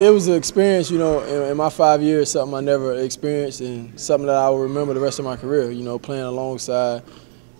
It was an experience, in my 5 years, something I never experienced and something that I will remember the rest of my career, playing alongside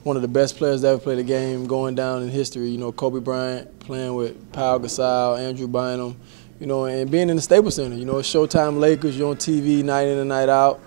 one of the best players that ever played the game, going down in history, Kobe Bryant, playing with Pau Gasol, Andrew Bynum, and being in the Staples Center, it's Showtime Lakers, you're on TV night in and night out.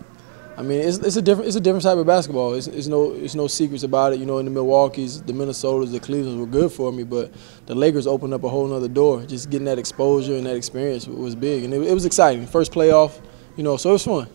I mean, it's a different type of basketball. It's no secrets about it. In the Milwaukees, the Minnesotas, the Clevelands were good for me, but the Lakers opened up a whole nother door. Just getting that exposure and that experience was big, and it was exciting. First playoff, so it was fun.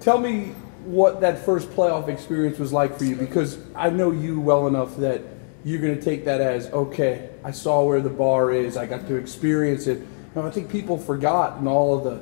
Tell me what that first playoff experience was like for you, because I know you well enough that you're going to take that as, okay, I saw where the bar is, I got to experience it. I think people forgot in all of the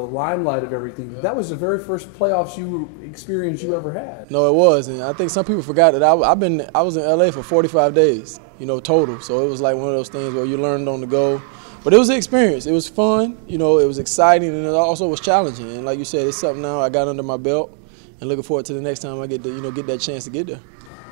limelight of everything. That was the very first playoffs experience you ever had. No, it was, and I think some people forgot that I was in LA for 45 days, total. So it was like one of those things where you learned on the go. But it was an experience. It was fun, it was exciting, and it also was challenging. And like you said, it's something now I got under my belt, and looking forward to the next time I get to, get that chance to get there.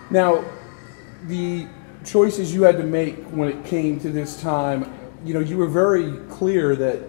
Now, the choices you had to make when it came to this time, you were very clear that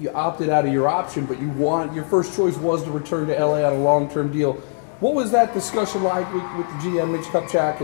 you opted out of your option, but your first choice was to return to LA on a long-term deal. What was that discussion like with the GM, Mitch Kupchak,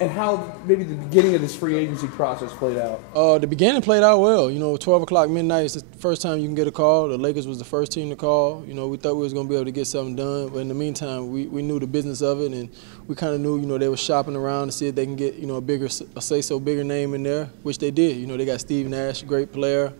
and how maybe the beginning of this free agency process played out? The beginning played out well. 12 o'clock midnight is the first time you can get a call. The Lakers was the first team to call. We thought we was going to be able to get something done, but in the meantime, we knew the business of it, and we kind of knew, they were shopping around to see if they can get, a bigger name in there, which they did. They got Steve Nash, great player,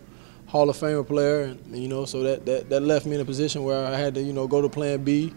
Hall of Famer player, and, so that left me in a position where I had to, go to plan B.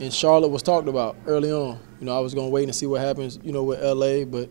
And Charlotte was talked about early on. I was going to wait and see what happens, with LA, but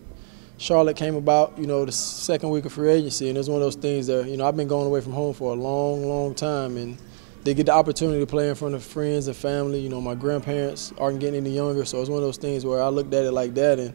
Charlotte came about, the second week of free agency, and it's one of those things that, I've been going away from home for a long, long time, and they get the opportunity to play in front of friends and family. My grandparents aren't getting any younger, so it's one of those things where I looked at it like that and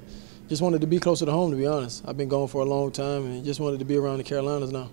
just wanted to be closer to home, to be honest. I've been gone for a long time and just wanted to be around the Carolinas now.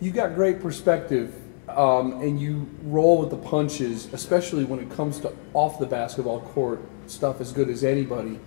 You got great perspective, and you roll with the punches, especially when it comes to off the basketball court stuff as good as anybody.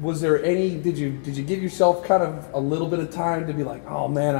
Was there any? Did you give yourself kind of a little bit of time to be like, oh man,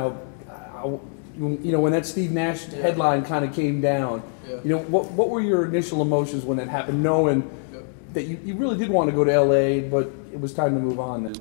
when that Steve Nash headline kind of came down, what were your initial emotions when that happened, knowing that you really did want to go to LA, but it was time to move on then?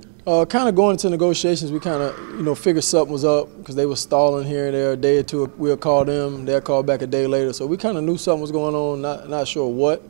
Kind of going into negotiations, we kind of, figured something was up because they were stalling here and there. A day or two, we'll call them, they'll call back a day later. So we kind of knew something was going on, not sure what.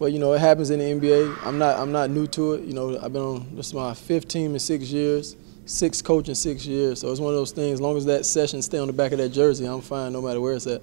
But, it happens in the NBA. I'm not new to it. I've been on, this is my 5th team in 6 years, 6 coaching 6 years. So it's one of those things, as long as that session stay on the back of that jersey, I'm fine no matter where it's at.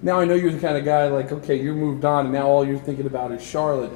Now I know you're the kind of guy like, okay, you're moved on, and now all you're thinking about is Charlotte.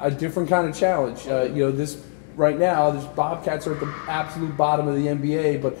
A different kind of challenge. This right now, the Bobcats are at the absolute bottom of the NBA, but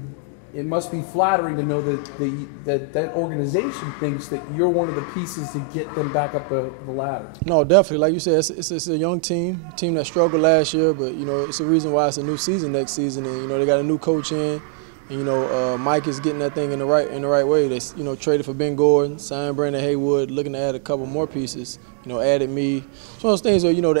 it must be flattering to know that that organization thinks that you're one of the pieces to get them back up the ladder. No, definitely. Like you said, it's a young team that struggled last year, but it's a reason why it's a new season next season, and they got a new coach in. And, Mike is getting that thing in the right way. They traded for Ben Gordon, signed Brandon Haywood, looking to add a couple more pieces. Added me. It's one of those things where the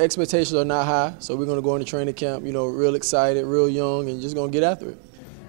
expectations are not high, so we're going to go into training camp, real excited, real young, and just going to get after it.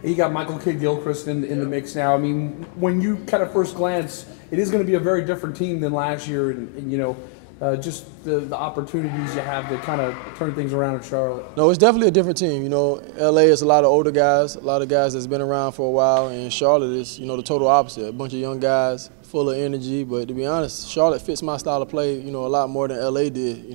You got Michael Kidd-Gilchrist in the mix now. I mean, when you kind of first glance, it is going to be a very different team than last year, and just the opportunities you have to kind of turn things around in Charlotte. No, it's definitely a different team. LA is a lot of older guys, a lot of guys that's been around for a while, and Charlotte is, the total opposite. A bunch of young guys, full of energy. But to be honest, Charlotte fits my style of play, a lot more than LA did.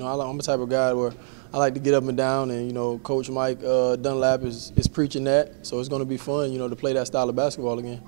I'm the type of guy where I like to get up and down, and Coach Mike Dunlap is preaching that, so it's going to be fun, to play that style of basketball again.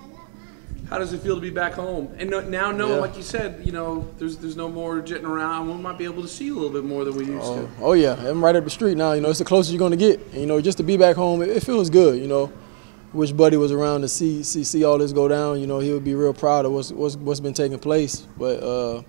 How does it feel to be back home? And now knowing, like you said, there's no more jetting around. We might be able to see you a little bit more than we used to. Oh yeah, I'm right up the street now. It's the closest you're going to get. And, just to be back home, it feels good. Wish Buddy was around to see all this go down. He would be real proud of what's been taking place. But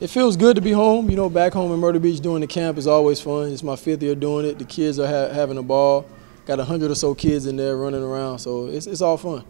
it feels good to be home. Back home in Myrtle Beach doing the camp is always fun. It's my 5th year doing it. The kids are having a ball. Got 100 or so kids in there running around, so it's all fun.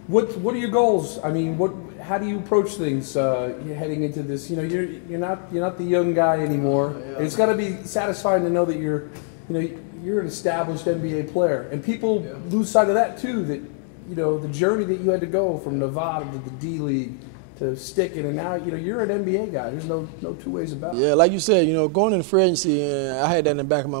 What are your goals? I mean, how do you approach things heading into this? You're not the young guy anymore. Yeah. It's got to be satisfying to know that you're an established NBA player, and people lose sight of that too. That you know, the journey that you had to go from Nevada to the D League to sticking, and now, you know, you're an NBA guy. There's no two ways about it. Yeah, like you said, you know, going into free agency, and I had that in the back of my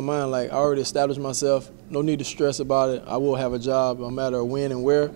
mind, like, I already established myself. No need to stress about it. I will have a job no matter when and where.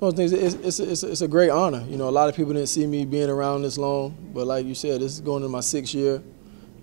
Those things, it's a great honor. You know, a lot of people didn't see me being around this long, but like you said, this is going into my 6th year.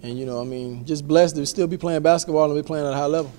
And, you know, I mean, just blessed to still be playing basketball and be playing at a high level.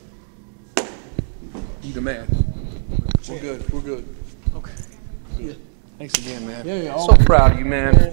You the man. We're good. We're good. Okay. Yeah. Thanks again, man. Yeah, So proud of you, man.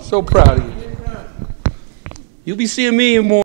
So proud of you. You'll be seeing me more.